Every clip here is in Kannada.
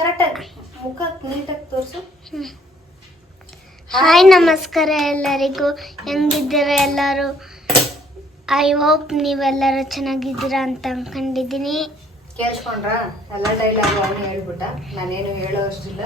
ಕರೆಕ್ಟಾಗಿ ಮುಖ ನೀಟಾಗಿ ತೋರಿಸು. ಹಾಯ್ ನಮಸ್ಕಾರ ಎಲ್ಲರಿಗೂ. ಹೆಂಗಿದ್ದೀರಾ ಎಲ್ಲರೂ? ಐ ಹೋಪ್ ನೀವೆಲ್ಲರೂ ಚೆನ್ನಾಗಿದ್ದೀರಾ ಅಂತ ಅನ್ಕೊಂಡಿದ್ದೀನಿ. ಕೇಳಿಸ್ಕೊಂಡ್ರಾ? ಎಲ್ಲ ಡೈಲಾಗ್ ಅವನು ಹೇಳ್ಬಿಟ್ಟ, ನಾನೇನು ಹೇಳೋ ಅಷ್ಟಿಲ್ಲ.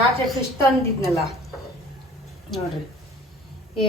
ರಾತ್ರಿ ಫಿಶ್ ತಂದಿದ್ನಲ್ಲ ನೋಡ್ರಿ,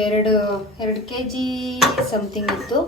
ಎರಡು kg ಸಮಥಿಂಗ್ ಇತ್ತು.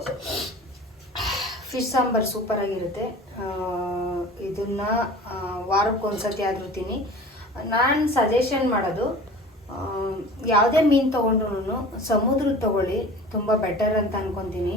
ಫಿಶ್ ಸಾಂಬಾರು ಸೂಪರಾಗಿರುತ್ತೆ. ಇದನ್ನು ವಾರಕ್ಕೊಂದ್ಸತಿ ಆದ್ರೂ ತಿನ್ನಿ. ನಾನು ಸಜೆಷನ್ ಮಾಡೋದು, ಯಾವುದೇ ಮೀನು ತೊಗೊಂಡ್ರು ಸಮುದ್ರದ ತೊಗೊಳ್ಳಿ, ತುಂಬ ಬೆಟರ್ ಅಂತ ಅನ್ಕೊತೀನಿ.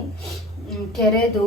ಕೆರೆದು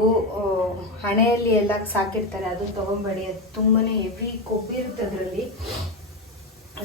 ಹಣೆಯಲ್ಲಿ ಎಲ್ಲ ಸಾಕಿರ್ತಾರೆ, ಅದನ್ನು ತೊಗೊಬೇಡಿ. ಅದು ತುಂಬಾ ಹೆವಿ ಕೊಬ್ಬಿರುತ್ತೆ ಅದರಲ್ಲಿ.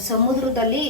ಸಮುದ್ರದಲ್ಲಿ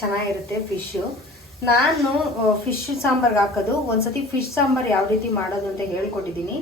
ಚೆನ್ನಾಗಿರುತ್ತೆ ಫಿಶ್ಶು. ನಾನು ಫಿಶ್ ಸಾಂಬಾರ್ಗೆ ಹಾಕೋದು, ಒಂದ್ಸತಿ ಫಿಶ್ ಸಾಂಬಾರು ಯಾವ ರೀತಿ ಮಾಡೋದು ಅಂತ ಹೇಳ್ಕೊಟ್ಟಿದ್ದೀನಿ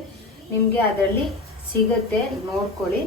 ನಿಮಗೆ, ಅದರಲ್ಲಿ ಸಿಗುತ್ತೆ, ನೋಡ್ಕೊಳ್ಳಿ.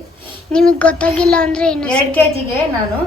ನಿಮಗೆ ಗೊತ್ತಾಗಿಲ್ಲ ಅಂದರೆ 2 kgಗೆ ನಾನು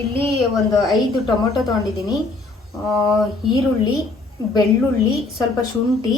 ಇಲ್ಲಿ ಒಂದು 5 ಟೊಮೊಟೊ ತೊಗೊಂಡಿದ್ದೀನಿ, ಈರುಳ್ಳಿ, ಬೆಳ್ಳುಳ್ಳಿ, ಸ್ವಲ್ಪ ಶುಂಠಿ,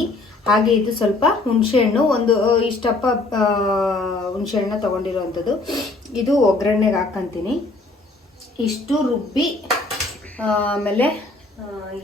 ಹಾಗೆ ಇದು ಸ್ವಲ್ಪ ಹುಣಸೆಹಣ್ಣು, ಒಂದು ಇಷ್ಟಪ್ಪ ಹುಣಸೆಹಣ್ಣು ತೊಗೊಂಡಿರೋವಂಥದ್ದು. ಇದು ಒಗ್ಗರಣೆಗೆ ಹಾಕ್ಕಂತೀನಿ. ಇಷ್ಟು ರುಬ್ಬಿ ಆಮೇಲೆ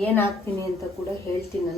ಏನು ಹಾಕ್ತೀನಿ ಅಂತ ಕೂಡ ಹೇಳ್ತೀನಿ.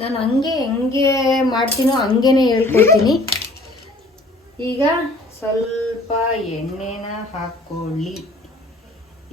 ನಾನು ಹೆಂಗೆ ಮಾಡ್ತೀನೋ ಹಂಗೇನೆ ಹೇಳ್ಕೊಳ್ತೀನಿ. ಈಗ ಸ್ವಲ್ಪ ಎಣ್ಣೆನ ಹಾಕ್ಕೊಳ್ಳಿ.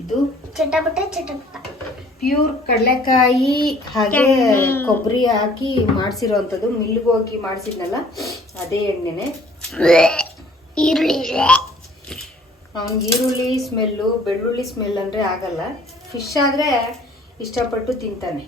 ಇದು ಚಟಪಟ ಪ್ಯೂರ್ ಕಡಲೆಕಾಯಿ ಹಾಗೆ ಕೊಬ್ಬರಿ ಹಾಕಿ ಮಾಡಿಸಿರೋವಂಥದ್ದು, ಮಿಲ್ಗೆ ಹೋಗಿ ಮಾಡಿಸಿದ್ನಲ್ಲ ಅದೇ ಎಣ್ಣೆನೆ. ಅವ್ನಿಗೆ ಈರುಳ್ಳಿ ಸ್ಮೆಲ್ಲು, ಬೆಳ್ಳುಳ್ಳಿ ಸ್ಮೆಲ್ ಅಂದರೆ ಆಗಲ್ಲ. ಫಿಶ್ ಆದರೆ ಇಷ್ಟಪಟ್ಟು ತಿಂತಾನೆ.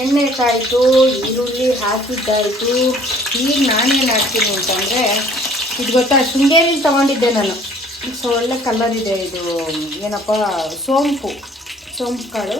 ಎಣ್ಣೆ ಕಾಯಿತು, ಈರುಳ್ಳಿ ಹಾಕಿದ್ದಾಯಿತು. ಈಗ ನಾನೇನು ಹಾಕ್ತೀನಿ ಅಂತಂದರೆ, ಇದು ಗೊತ್ತಾ, ಶೃಂಗೇರಿಲಿ ತೊಗೊಂಡಿದ್ದೆ ನಾನು. ಸೊ ಒಳ್ಳೆ ಕಲರ್ ಇದೆ ಇದು, ಏನಪ್ಪ, ಸೋಂಪು ಕಾಳು,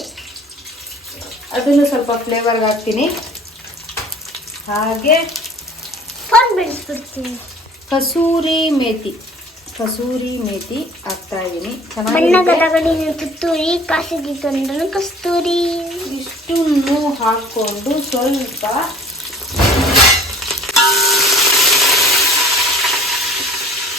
ಅದನ್ನು ಸ್ವಲ್ಪ ಫ್ಲೇವರ್ಗೆ ಹಾಕ್ತೀನಿ. ಹಾಗೆ ಕಸೂರಿ ಮೇಥಿ ಹಾಕ್ತಾ ಇದ್ದೀನಿ. ಕಸ್ತೂರಿ ಕಾಸಿಗೆ ಕಂಡ್ರು ಕಸ್ತೂರಿ. ಇಷ್ಟನ್ನು ಹಾಕ್ಕೊಂಡು ಸ್ವಲ್ಪ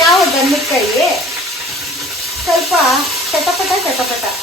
ಯಾವ ದನ್ನಕ್ಕಾಯಿ ಸ್ವಲ್ಪ ಚಟಪಟ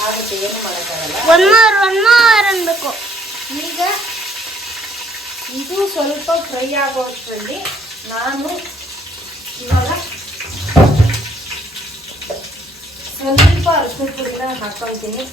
ಆಗುತ್ತೆ, ಏನು ಮಾಡೋಕ್ಕಾಗಲ್ಲ. ಒನ್ ಮೋರ್ ಅನ್ಬೇಕು. ಈಗ ಇದು ಸ್ವಲ್ಪ ಫ್ರೈ ಆಗೋಷ್ಟರಲ್ಲಿ ನಾನು ಇವಾಗ ಸ್ವಲ್ಪ ಅರಿಶಿನ ಪುಡಿನ ಹಾಕ್ಕೊಳ್ತೀನಿ.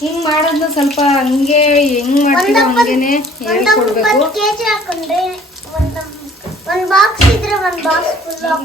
ಹಿಂಗೆ ಮಾಡೋದನ್ನ ಸ್ವಲ್ಪ ಹಂಗೆ ಹೆಂಗ್ ಮಾಡ್ತೀವಿ ಹಂಗೇನೆ ಹೇಳ್ಕೊಡ್ಬೇಕು.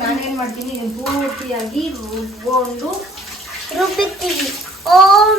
ನಾನೇನ್ ಮಾಡ್ತೀನಿ, ಇದನ್ನ ಪೂರ್ತಿಯಾಗಿ ರುಬ್ಬಿರ್ತೀವಿ.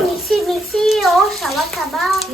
ಮಿಕ್ಸಿ ಶವ.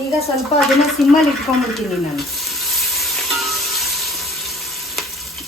ಈಗ ಸ್ವಲ್ಪ ಅದನ್ನ ಸಿಮ್ಮಲ್ಲಿ ಇಟ್ಕೊಂಡ್ಬಿಡ್ತೀನಿ. ನಾನು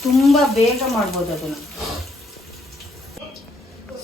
ತುಂಬಾ ಬೇಗ ಮಾಡ್ಬೋದು ಅದನ್ನ.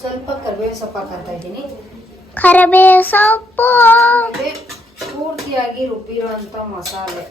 ಸ್ವಲ್ಪ ಕರಿಬೇವು ಸೊಪ್ಪು ಹಾಕ್ತಾ ಇದ್ದೀನಿ. ಕರಿಬೇವು ಸೊಪ್ಪು, ಪೂರ್ತಿಯಾಗಿ ರುಬ್ಬಿರೋ ಅಂತ ಮಸಾಲೆ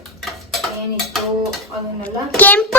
ಏನಿತ್ತು ಅದನ್ನೆಲ್ಲ. ಕೆಂಪು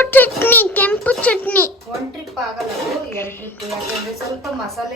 ಚಟ್ನಿ 1 ಟ್ರಿಪ್ ಆಗಲ್ಲ, 2 ಟ್ರಿಪ್. ಯಾಕಂದ್ರೆ ಸ್ವಲ್ಪ ಮಸಾಲೆ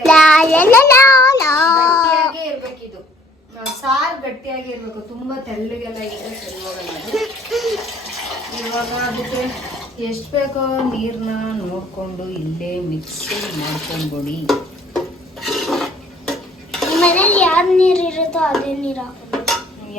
ಗಟ್ಟಿಯಾಗೇ ಇರ್ಬೇಕಿದು. ಸಾರು ಗಟ್ಟಿಯಾಗಿ ಇರ್ಬೇಕು, ತುಂಬಾ ತೆಳ್ಳಗೆಲ್ಲ ಇದ್ರೆ ಸರಿ ಹೋಗಲ್ಲ. ಇವಾಗ ಅದಕ್ಕೆ ಎಷ್ಟು ಬೇಕೋ ನೀರನ್ನ ನೋಡ್ಕೊಂಡು ಇಲ್ಲೇ ಮಿಕ್ಸಿ ಮಾಡ್ಕೊಂಡ್ಬಿಡಿ. ಮನೇಲಿ ಯಾವ ನೀರು ಇರುತ್ತೋ ಅದೇ ನೀರು ಹಾಕೋದು.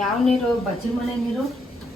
ಯಾವ ನೀರು? ಬಚ್ಚಲ ಮನೆ ನೀರು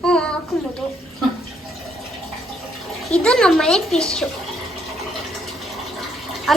ಹಾಕೋಬೋದು. ಇದು ನಮ್ಮ ಮನೆ ಫಿಶು.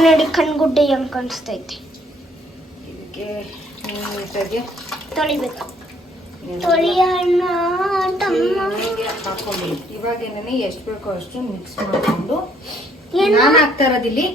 ನೋಡಿ ಕಣ್ಗುಡ್ಡೆ ಹೆಂಗೆ ಕಾಣಿಸ್ತೈತೆ. ಇದಕ್ಕೆ ನೀಟಾಗಿ ತೊಳಿಬೇಕು. ತೊಳಿಯೋಣ ಹಾಕೊಂಡಿ. ಇವಾಗ ಏನೇ ಎಷ್ಟು ಬೇಕೋ ಅಷ್ಟು ಮಿಕ್ಸ್ ಮಾಡಿಕೊಂಡು ನಾನು ಹಾಕ್ತಾ ಇರೋದಿಲ್ಲಿ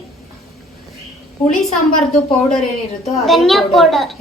ಹುಳಿ ಸಾಂಬಾರ್ದು ಪೌಡರ್ ಏನಿರುತ್ತೋ ಧನಿಯಾ ಪೌಡರ್.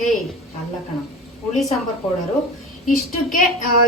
ಅಲ್ಲ ಕಣ, ಹುಳಿ ಸಾಂಬಾರ್ ಪೌಡರು. ಇಷ್ಟಕ್ಕೆ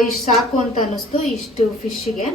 ಇಷ್ಟು ಸಾಕು ಅಂತ ಅನ್ನಿಸ್ತು. ಇಷ್ಟು ಫಿಶ್ಗೆ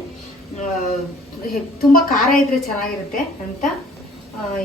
ತುಂಬ ಖಾರ ಇದ್ರೆ ಚೆನ್ನಾಗಿರುತ್ತೆ ಅಂತ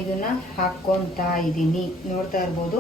ಇದನ್ನ ಹಾಕೊಂತ ಇದ್ದೀನಿ. ನೋಡ್ತಾ ಇರ್ಬೋದು.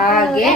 ಹಾಗೆ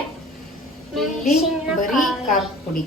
ಇಲ್ಲಿ ಬರೀ ಖಾರದ ಪುಡಿ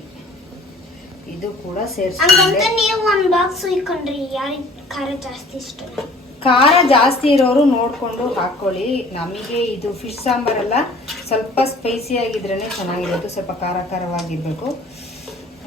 ಇದು ಕೂಡ ಸೇರಿಸ್ಕೊಂಡೆ. ನೀವು ಒಂದು ಬಾಕ್ಸ್ ಇಟ್ಕೊಂಡ್ರಿ. ಯಾರಿಗೆ ಖಾರ ಜಾಸ್ತಿ ಇಷ್ಟ? ಖಾರ ಜಾಸ್ತಿ ಇರೋರು ನೋಡ್ಕೊಂಡು ಹಾಕೊಳ್ಳಿ. ನಮಗೆ ಇದು ಫಿಶ್ ಸಾಂಬಾರೆಲ್ಲ ಸ್ವಲ್ಪ ಸ್ಪೈಸಿ ಆಗಿದ್ರೇ ಚೆನ್ನಾಗಿರೋದು, ಸ್ವಲ್ಪ ಖಾರ ಖಾರವಾಗಿರ್ಬೇಕು.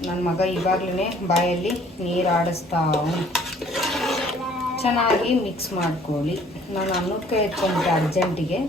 ನನ್ನ ಮಗ ಇವಾಗಲೇ ಬಾಯಲ್ಲಿ ನೀರು ಆಡಿಸ್ತಾ ಅವ್ನು. ಚೆನ್ನಾಗಿ ಮಿಕ್ಸ್ ಮಾಡ್ಕೊಳ್ಳಿ. ನಾನು ಅನ್ನಕ್ಕೆ ಎತ್ಕೊಂಡ್ಬಿಟ್ಟೆ ಅರ್ಜೆಂಟಿಗೆ.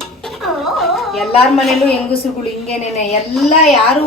ಎಲ್ಲಾರ ಮನೇಲೂ ಹೆಂಗಸ್ರುಗಳು ಹಿಂಗೇನೇನೆ, ಎಲ್ಲ ಯಾರು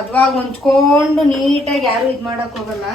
ಅದ್ವಾಗ ಹೊಂಚ್ಕೊಂಡು ನೀಟಾಗಿ ಯಾರು ಇದು ಮಾಡಕ್ ಹೋಗಲ್ಲ.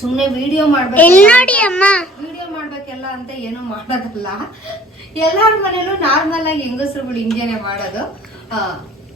ಸುಮ್ಮನೆ ವಿಡಿಯೋ ಮಾಡ್ಬೇಕು, ವಿಡಿಯೋ ಮಾಡ್ಬೇಕೆಲ್ಲ ಅಂತ ಏನು ಮಾಡೋದಲ್ಲ. ಎಲ್ಲಾರ ಮನೇಲೂ ನಾರ್ಮಲ್ ಆಗಿ ಹೆಂಗಸ್ರುಗಳು ಹಿಂಗೇನೆ ಮಾಡೋದು.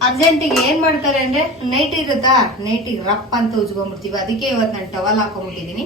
ಅರ್ಜೆಂಟಿಗೆ ಏನ್ ಮಾಡ್ತಾರೆ ಅಂದ್ರೆ, ನೈಟ್ ಇರುತ್ತಾ, ನೈಟಿಗೆ ರಪ್ಪ ಅಂತ ಉಜ್ಕೊಂಡ್ಬಿಡ್ತೀವಿ. ಅದಕ್ಕೆ ಇವತ್ತು ನಾನು ಟವಲ್ ಹಾಕೊಂಡ್ಬಿಟ್ಟಿದೀನಿ.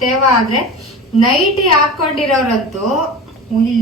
ತೇವ ಆದ್ರೆ ನೈಟಿ ಹಾಕೊಂಡಿರೋರಂತೂ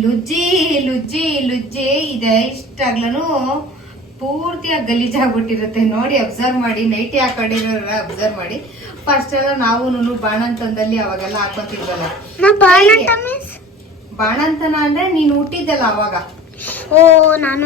ಲುಜ್ಜಿ ಲುಜ್ಜಿ ಲುಜ್ಜಿ ಇದೆ. ಇಷ್ಟಾಗ್ಲೂ ಪೂರ್ತಿಯಾಗಿ ಗಲೀಜಾಗ್ಬಿಟ್ಟಿರುತ್ತೆ. ನೋಡಿ ಅಬ್ಸರ್ವ್ ಮಾಡಿ, ನೈಟಿ ಹಾಕೊಂಡಿರೋರ ಅಬ್ಸರ್ವ್ ಮಾಡಿ. ಫಸ್ಟ್ ಎಲ್ಲ ನಾವು ಬಾಣಂತನದಲ್ಲಿ ಅವಾಗೆಲ್ಲ ಹಾಕೊಂತಿದ್ವಲ್ಲ. ಬಾಣಂತನ ಅಂದ್ರೆ ನೀನು ಹುಟ್ಟಿದ್ದಲ್ಲ ಅವಾಗ. ಓ ನಾನು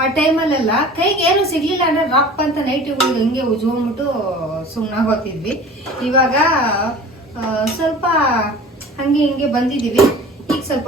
ಆ ಟೈಮಲ್ಲೆಲ್ಲ ಕೈಗೆ ಏನು ಸಿಗ್ಲಿಲ್ಲ ಅಂದ್ರೆ ರಪ್ ಅಂತ ನೈಟಿಗಳು ಹಿಂಗೆ ಉಜ್ಕೊಂಡ್ಬಿಟ್ಟು ಸುಮ್ಮನಾಗೋತಿದ್ವಿ. ಇವಾಗ ಸ್ವಲ್ಪ ಹಂಗೆ ಹಿಂಗೆ ಬಂದಿದೀವಿ. ಈಗ ಸ್ವಲ್ಪ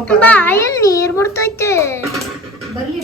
ನೀರ್ ಬಿಡ್ತೈತೆ. ಬರ್ಲಿ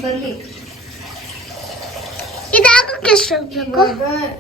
ಇವಾಗ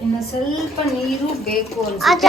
ಇನ್ನ ಸ್ವಲ್ಪ ನೀರು ಬೇಕು ಅನ್ಸುತ್ತೆ.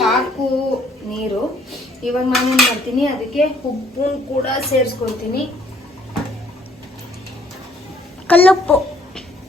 ಸಾಕು ನೀರು. ಇವಾಗ ನಾನೇನ್ ಮಾಡ್ತೀನಿ, ಅದಕ್ಕೆ ಉಪ್ಪು ಕೂಡ ಸೇರಿಸ್ಕೊಂತೀನಿ.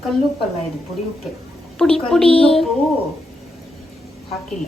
ಕಲ್ಲುಪ್ಪಲ್ಲ, ಇದು ಪುಡಿ ಉಪ್ಪೆ. ಪುಡಿ ಉಪ್ಪು ಹಾಕಿಲ್ಲ,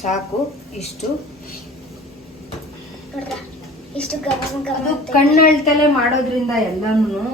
ಸಾಕು ಇಷ್ಟು. ಅದು ಕಣ್ಣಳ್ತಲೆ ಮಾಡೋದ್ರಿಂದ ಎಲ್ಲಾನು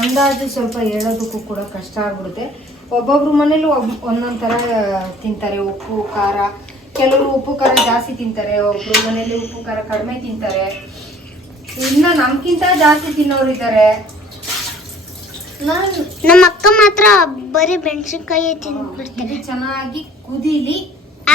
ಅಂದಾಜು ಸ್ವಲ್ಪ ಹೇಳೋದಕ್ಕೂ ಕೂಡ ಕಷ್ಟ ಆಗ್ಬಿಡುತ್ತೆ. ಒಬ್ಬೊಬ್ರು ಮನೇಲಿ ಒಂದೊಂದ್ ತರ ತಿಂತಾರೆ ಉಪ್ಪು ಖಾರ. ಕೆಲವರು ಉಪ್ಪು ಖಾರ ಜಾಸ್ತಿ ತಿಂತಾರೆ, ಒಬ್ರು ಮನೇಲಿ ಉಪ್ಪು ಖಾರ ಕಡಿಮೆ ತಿಂತಾರೆ. ಇನ್ನ ನಮ್ಗಿಂತ ಜಾಸ್ತಿ ತಿನ್ನೋರು ಇದ್ದಾರೆ. ನಮ್ಮ ಅಕ್ಕ ಮಾತ್ರ ಬರೀ ಮೆಣಸಿನ್ಕಾಯಿ ತಿಂದ್ಬಿಡ್ತಾರೆ. ಚೆನ್ನಾಗಿ ಕುದೀಲಿ,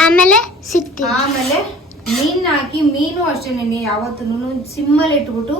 ಆಮೇಲೆ ಸಿಗ್ತೀವಿ. ಆಮೇಲೆ ಮೀನ್ ಹಾಕಿ, ಮೀನು ಅಷ್ಟೇನೆ ಯಾವತ್ತೂ ಸಿಮ್ಮಲ್ಲಿ ಇಟ್ಬಿಟ್ಟು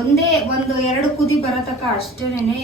ಒಂದೇ ಒಂದು 2 ಕುದಿ ಬರೋ ತನಕ ಅಷ್ಟೇನೆ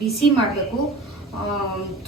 ಬಿಸಿ ಮಾಡಬೇಕು.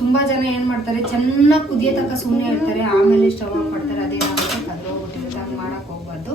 ತುಂಬಾ ಜನ ಏನ್ ಮಾಡ್ತಾರೆ, ಚೆನ್ನಾಗಿ ಕುದಿಯೋ ತನಕ ಸುಮ್ಮನೆ ಇರ್ತಾರೆ, ಆಮೇಲೆ ಸ್ಟವ್ ಆಫ್ ಮಾಡ್ತಾರೆ. ಅದೇನಾಗುತ್ತೆ ಕದ್ರೋಗ್ಬಿಟ್ಟಿರುತ್ತೆ. ಹಂಗೆ ಮಾಡಕ್ ಹೋಗ್ಬಾರ್ದು.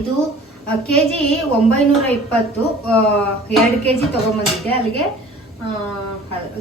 ಇದು ಕೆಜಿ 920, 2 kg ತಗೊಂಬಂದಿದ್ದೆ. ಅಲ್ಲಿಗೆ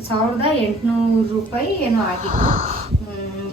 1800 ರೂಪಾಯಿ ಏನೋ ಆಗಿತ್ತು.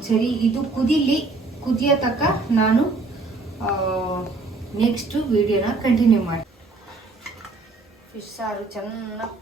ಸರಿ, ಇದು ಕುದಿಯೋ ತನಕ ನಾನು ನೆಕ್ಸ್ಟ್ ವಿಡಿಯೋನ ಕಂಟಿನ್ಯೂ ಮಾಡಿ. ಫಿಶ್ ಸಾರು ಚೆನ್ನಾಗಿ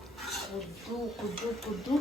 ಕುದ್ದು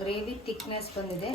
ಗ್ರೇವಿ ಥಿಕ್ನೆಸ್ ಬಂದಿದೆ.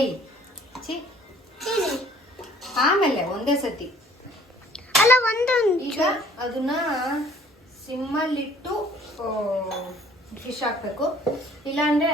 ಏಯ್ ಚಿ, ಆಮೇಲೆ ಒಂದೇ ಸತಿ ಅಲ್ಲ, ಈಗ ಅದನ್ನ ಸಿಮ್ಮಲ್ಲಿಟ್ಟು ಫಿಶ್ ಹಾಕ್ಬೇಕು. ಇಲ್ಲಾಂದ್ರೆ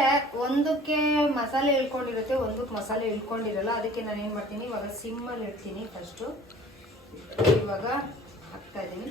ಒಂದಕ್ಕೆ ಮಸಾಲೆ ಇಳ್ಕೊಂಡಿರುತ್ತೆ, ಒಂದಕ್ಕೆ ಮಸಾಲೆ ಇಳ್ಕೊಂಡಿರಲ್ಲ. ಅದಕ್ಕೆ ನಾನು ಏನು ಮಾಡ್ತೀನಿ, ಇವಾಗ ಸಿಮ್ಮಲ್ಲಿ ಇಡ್ತೀನಿ. ಫಸ್ಟು ಇವಾಗ ಹಾಕ್ತಾ ಇದ್ದೀನಿ.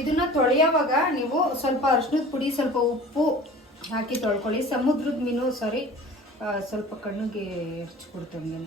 ಇದನ್ನ ತೊಳೆಯೋವಾಗ ನೀವು ಸ್ವಲ್ಪ ಅರಿಶಿನದ ಪುಡಿ, ಸ್ವಲ್ಪ ಉಪ್ಪು ಹಾಕಿ ತೊಳ್ಕೊಳ್ಳಿ. ಸಮುದ್ರದ ಮೀನು ಸ್ವಲ್ಪ ಕಣ್ಣಿಗೆ ಹಚ್ಕೊಡ್ತಂಗೆ.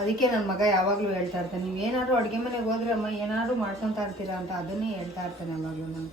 ಅದಕ್ಕೆ ನನ್ನ ಮಗ ಯಾವಾಗಲೂ ಹೇಳ್ತಾ ಇರ್ತಾನೆ, ನೀವು ಏನಾದ್ರು ಅಡುಗೆ ಮನೆಗೆ ಹೋದ್ರೆ ಅಮ್ಮ ಏನಾದ್ರು ಮಾಡ್ಕೊತಾ ಇರ್ತೀರಾ ಅಂತ. ಅದನ್ನೇ ಹೇಳ್ತಾ ಇರ್ತಾನೆ ಯಾವಾಗಲೂ. ನಾನು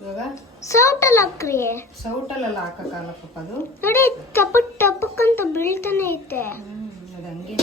ಇವಾಗ ಸೌಟಲ್ಲೆಲ್ಲ ಹಾಕಕ್ಕಾಗಲ್ಲ ಪಾಪ, ಅದು ನೋಡಿ ಟಪಕ್ ಅಂತ ಬೀಳ್ತಾನೆ ಐತೆ. ಅದು ಹಂಗೆ.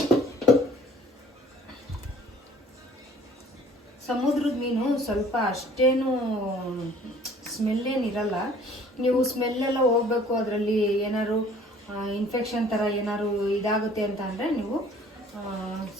ಸಮುದ್ರದ ಮೀನು ಸ್ವಲ್ಪ ಅಷ್ಟೇನು ಸ್ಮೆಲ್ ಏನಿರಲ್ಲ. ನೀವು ಸ್ಮೆಲ್ಲೆಲ್ಲ ಹೋಗ್ಬೇಕು, ಅದರಲ್ಲಿ ಏನಾದ್ರು ಇನ್ಫೆಕ್ಷನ್ ಥರ ಏನಾದ್ರು ಇದಾಗುತ್ತೆ ಅಂತ ಅಂದರೆ ನೀವು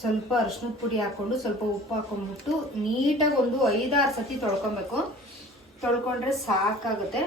ಸ್ವಲ್ಪ ಅರಿಶಿನದ ಪುಡಿ ಹಾಕ್ಕೊಂಡು ಸ್ವಲ್ಪ ಉಪ್ಪು ಹಾಕೊಂಡ್ಬಿಟ್ಟು ನೀಟಾಗಿ ಒಂದು 5-6 ಸತಿ ತೊಳ್ಕೊಬೇಕು. ತೊಳ್ಕೊಂಡ್ರೆ ಸಾಕಾಗುತ್ತೆ.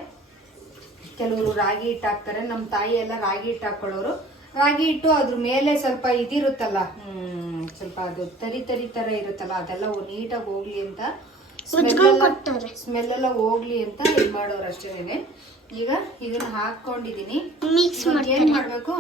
ಕೆಲವರು ರಾಗಿ ಹಿಟ್ಟು ಹಾಕ್ತಾರೆ. ನಮ್ಮ ತಾಯಿ ಎಲ್ಲ ರಾಗಿ ಹಿಟ್ಟು ಹಾಕೊಳ್ಳೋರು. ರಾಗಿ ಹಿಟ್ಟು ಅದ್ರ ಮೇಲೆ ಸ್ವಲ್ಪ ಇದಿರುತ್ತಲ್ಲ, ಸ್ವಲ್ಪ ಅದು ತರಿ ಥರ ಇರುತ್ತಲ್ಲ, ಅದೆಲ್ಲ ನೀಟಾಗಿ ಹೋಗ್ಲಿ ಅಂತ, ಸ್ಮೆಲ್ ಎಲ್ಲ ಹೋಗ್ಲಿ ಅಂತ ಇದು ಮಾಡೋರು ಅಷ್ಟೇನೆ. ಈಗ ಇದನ್ನ ಹಾಕೊಂಡಿದೀನಿ. ಏನ್ ಮಾಡ್ಬೇಕು,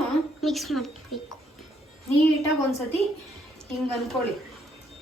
ಮಿಕ್ಸ್ ಮಾಡ್ಬೇಕು ನೀಟಾಗಿ ಒಂದ್ಸತಿ ಹಿಂಗ್ ಅನ್ಕೊಳ್ಳಿ.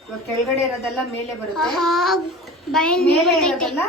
ಇವಾಗ ಕೆಳಗಡೆ ಇರೋದೆಲ್ಲ ಮೇಲೆ ಬರುತ್ತೆ, ಮೇಲೆ ಇರೋದೆಲ್ಲ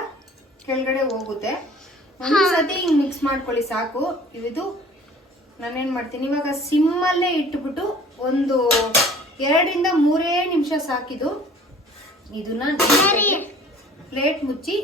ಕೆಳಗಡೆ ಹೋಗುತ್ತೆ. ಒಂದ್ಸತಿ ಹಿಂಗ್ ಮಿಕ್ಸ್ ಮಾಡ್ಕೊಳ್ಳಿ, ಸಾಕು. ಇದು ನಾನೇನ್ ಮಾಡ್ತೀನಿ, ಇವಾಗ ಸಿಮ್ಮಲ್ಲೇ ಇಟ್ಬಿಟ್ಟು ಒಂದು 2-3 ನಿಮಿಷ ಸಾಕಿದು. ಇದನ್ನ ಪ್ಲೇಟ್ ಮುಚ್ಚಿ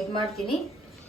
ಇದು ಮಾಡ್ತೀನಿ.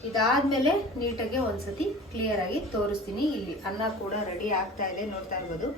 ಇದಾದ್ಮೇಲೆ ನೀಟಾಗಿ ಒಂದ್ಸತಿ ಕ್ಲಿಯರ್ ಆಗಿ ತೋರಿಸ್ತೀನಿ. ಇಲ್ಲಿ ಅನ್ನ ಕೂಡ ರೆಡಿ ಆಗ್ತಾ ಇದೆ, ನೋಡ್ತಾ ಇರ್ಬೋದು.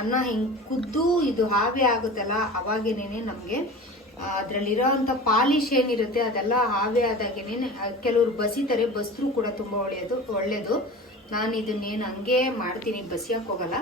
ಅನ್ನ ಹಿಂಗ್ ಕುದ್ದು ಇದು ಹಾವಿ ಆಗುತ್ತಲ್ಲ, ಅವಾಗೇನೇನೆ ನಮಗೆ ಅದರಲ್ಲಿರೋ ಅಂಥ ಪಾಲಿಶ್ ಏನಿರುತ್ತೆ ಅದೆಲ್ಲ ಆವಿ ಆದಾಗೇನೆ ಕೆಲವರು ಬಸಿತಾರೆ, ಬಸಿದ್ರು ಕೂಡ ತುಂಬ ಒಳ್ಳೆಯದು. ನಾನು ಇದನ್ನೇನು ಹಂಗೆ ಮಾಡ್ತೀನಿ, ಬಸಿಯಕ್ಕೆ ಹೋಗಲ್ಲ.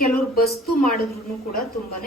ಕೆಲವ್ರು ಬಸ್ತು ಮಾಡಿದ್ರು ಕೂಡ ತುಂಬಾ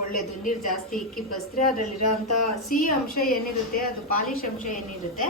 ಒಳ್ಳೆಯದು. ನೀರು ಜಾಸ್ತಿ ಇಕ್ಕಿ ಬಸಿದ್ರೆ ಅದರಲ್ಲಿರೋ ಅಂಥ ಸಿಹಿ ಅಂಶ ಏನಿರುತ್ತೆ, ಅದು ಪಾಲಿಶ್ ಅಂಶ ಏನಿರುತ್ತೆ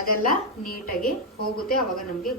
ಅದೆಲ್ಲ ನೀಟಾಗಿ ಹೋಗುತ್ತೆ. ಆವಾಗ ನಮಗೆ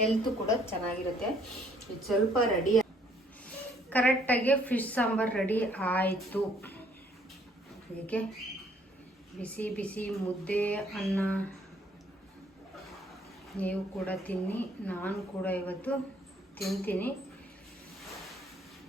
ಹೆಲ್ತು ಕೂಡ ಚೆನ್ನಾಗಿರುತ್ತೆ. ಇದು ಸ್ವಲ್ಪ ರೆಡಿ ಕರೆಕ್ಟಾಗಿ ಫಿಶ್ ಸಾಂಬಾರು ರೆಡಿ ಆಯಿತು. ಇದಕ್ಕೆ ಬಿಸಿ ಬಿಸಿ ಮುದ್ದೆ ಅನ್ನ ನೀವು ಕೂಡ ತಿನ್ನಿ, ನಾನು ಕೂಡ ಇವತ್ತು ತಿಂತೀನಿ.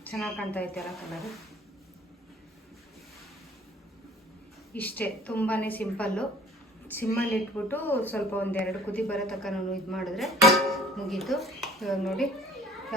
ಚೆನ್ನಾಗಿ ಕಾಣ್ತಾ ಐತಲ್ಲ ಕಲರು. ಇಷ್ಟೇ, ತುಂಬಾ ಸಿಂಪಲ್ಲು. ಸಿಮ್ಮಲ್ಲಿ ಇಟ್ಬಿಟ್ಟು ಸ್ವಲ್ಪ ಒಂದೆರಡು ಕುದಿ ಬರೋ ತನಕ ನಾನು ಇದು ಮಾಡಿದ್ರೆ ಮುಗೀತು. ಇವಾಗ ನೋಡಿ,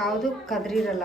ಯಾವುದು ಕದರಿರಲ್ಲ.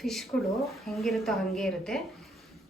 ಫಿಶ್ಗಳು ಹೆಂಗಿರುತ್ತೋ ಹಾಗೆ ಇರುತ್ತೆ.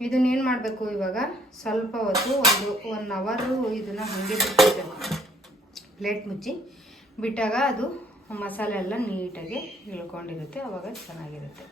ಇದನ್ನೇನು ಮಾಡಬೇಕು, ಇವಾಗ ಸ್ವಲ್ಪ ಹೊತ್ತು ಒಂದು 1 ಅವರು ಇದನ್ನು ಹಾಗೆ ಬಿಟ್ಬಿಡ್ಬೇಕು. ಪ್ಲೇಟ್ ಮುಚ್ಚಿ ಬಿಟ್ಟಾಗ ಅದು ಮಸಾಲೆ ಎಲ್ಲ ನೀಟಾಗಿ ಇಳ್ಕೊಂಡಿರುತ್ತೆ, ಆವಾಗ ಚೆನ್ನಾಗಿರುತ್ತೆ.